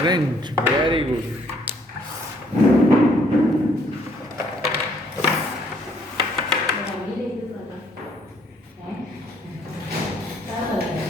Orange, very good.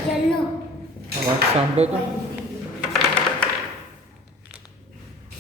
Yellow અવાજ સાંભળો તો.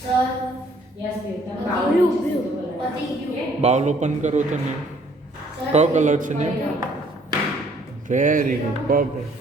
સર યસ બેટા બ્લુ બ્લુ પતી ગયું બાઉલ ઓપન કરો તો નહીં. કયો કલર છે ને? Very good, perfect.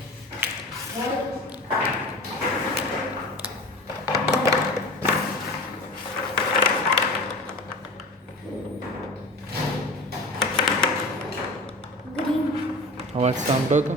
ગ્રીન અવાજ સાંભળો તો.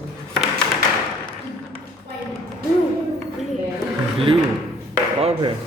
Blue blue, perfect.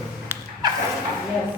Yes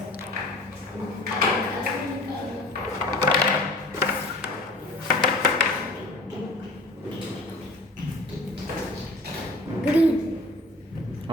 green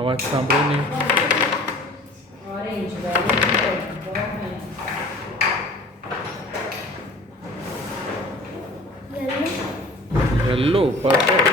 અવાજ સાંભળો નહીં. Orange very good yellow yellow, perfect.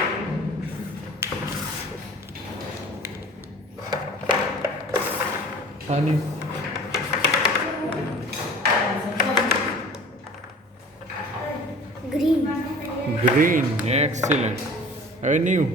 આની ગ્રીન ગ્રીન, એક્સિલન્ટ. હવે ન્યૂ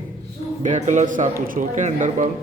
બે કલર્સ આપું છું, okay? Under bowl.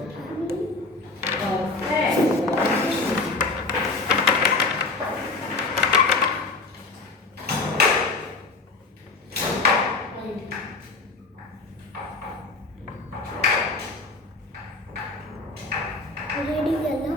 Ready yellow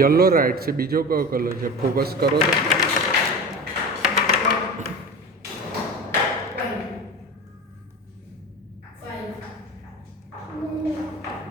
yellow right છે. બીજો કયો કલર છે? ફોકસ કરો તો.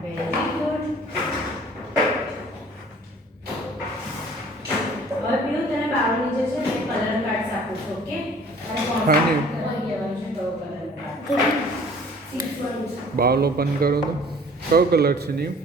વેરી ગુડ હવે પીયુ તને બાવની જે છે ને કલર કાર્ડ્સ આપું છું ઓકે અને હા ને. કહેવાનું છે કયો colour card green bowl open કરો તો. કયો કલર છે new?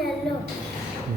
Yellow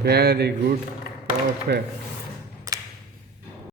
very good, perfect.